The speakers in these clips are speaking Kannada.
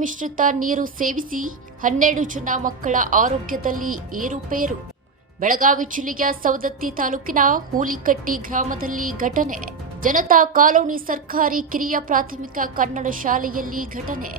ಮಿಶ್ರಿತ ನೀರು ಸೇವಿಸಿ 12 ಜನ ಮಕ್ಕಳ ಆರೋಗ್ಯದಲ್ಲಿ ಏರುಪೇರು. ಬೆಳಗಾವಿ ಜಿಲ್ಲೆಯ ಸವದತ್ತಿ ತಾಲೂಕಿನ ಹೂಲಿಕಟ್ಟಿ ಗ್ರಾಮದಲ್ಲಿ ಘಟನೆ. ಜನತಾ ಕಾಲೋನಿ ಸರ್ಕಾರಿ ಕಿರಿಯ ಪ್ರಾಥಮಿಕ ಕನ್ನಡ ಶಾಲೆಯಲ್ಲಿ ಘಟನೆ.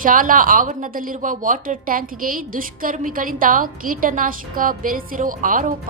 ಶಾಲಾ ಆವರಣದಲ್ಲಿರುವ ವಾಟರ್ ಟ್ಯಾಂಕ್ಗೆ ದುಷ್ಕರ್ಮಿಗಳಿಂದ ಕೀಟನಾಶಕ ಬೆರೆಸಿರೋ ಆರೋಪ.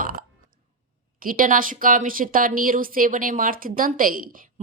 ಕೀಟನಾಶಕ ಮಿಶ್ರಿತ ನೀರು ಸೇವನೆ ಮಾಡುತ್ತಿದ್ದಂತೆ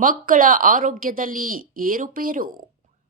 ಮಕ್ಕಳ ಆರೋಗ್ಯದಲ್ಲಿ ಏರುಪೇರು.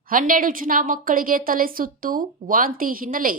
12 ಜನ ಮಕ್ಕಳಿಗೆ ತಲೆ ಸುತ್ತು, ವಾಂತಿ ಹಿನ್ನೆಲೆ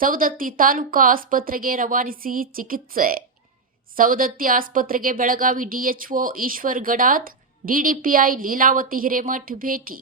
ಸವದತ್ತಿ ತಾಲೂಕಾ ಆಸ್ಪತ್ರೆಗೆ ರವಾನಿಸಿ ಚಿಕಿತ್ಸೆ. ಸವದತ್ತಿ ಆಸ್ಪತ್ರೆಗೆ ಬೆಳಗಾವಿ ಡಿಎಚ್ಒ ಈಶ್ವರ್ ಗಡಾದ್, ಡಿಡಿಪಿಐ ಲೀಲಾವತಿ ಹಿರೇಮಠ್ ಭೇಟಿ.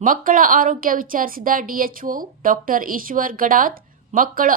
ಮಕ್ಕಳ ಆರೋಗ್ಯ ವಿಚಾರಿಸಿದ ಡಿಎಚ್ಒ ಡಾಕ್ಟರ್ ಈಶ್ವರ್ ಗಡಾದ್, ಮಕ್ಕಳು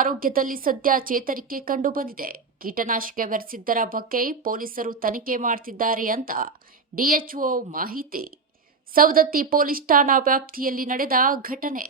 ಆರೋಗ್ಯದಲ್ಲಿ ಸದ್ಯ ಚೇತರಿಕೆ ಕಂಡು ಬಂದಿದೆ. ಕೀಟನಾಶಕ ಬೆರೆಸಿದ್ದರ ಬಗ್ಗೆ ಪೊಲೀಸರು ತನಿಖೆ ಮಾಡುತ್ತಿದ್ದಾರೆ ಅಂತ ಡಿಎಚ್ಒ ಮಾಹಿತಿ. ಸವದತ್ತಿ ಪೊಲೀಸ್ ಠಾಣಾ ವ್ಯಾಪ್ತಿಯಲ್ಲಿ ನಡೆದ ಘಟನೆ.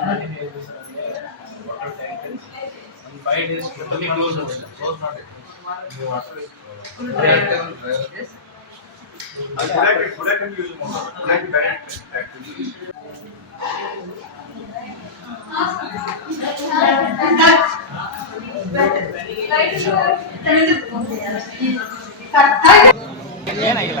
ಏನಾಗಿಲ್ಲ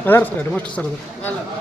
ಅದಾರ ಸರ್ ಹೆಡ್ಮಾಸ್ಟರ್ ಸರ್ ಅದು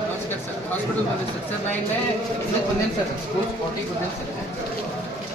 ನಮಸ್ಕಾರ ಸರ್. ಹಾಸ್ಪಿಟಲ್ ಬಂದಿದೆ ಸರ್. ನಾ ಇಲ್ಲೇ ಇದಕ್ಕೆ ಬಂದೇನು ಸರ್. ಸ್ಕೂಲ್ ಸ್ಪಾಟಿಗೆ ಬಂದೇನು ಸರ್.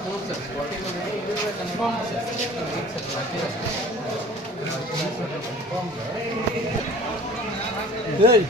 ಹ್ಞೂ ಸರ್, ಸ್ಪಾಟಿಗೆ ಬಂದೇನೆ. ಇದು ಕನ್ಫರ್ಮ್ ಸರ್. ಸರ್ ಬಾಕಿ ಏಯ್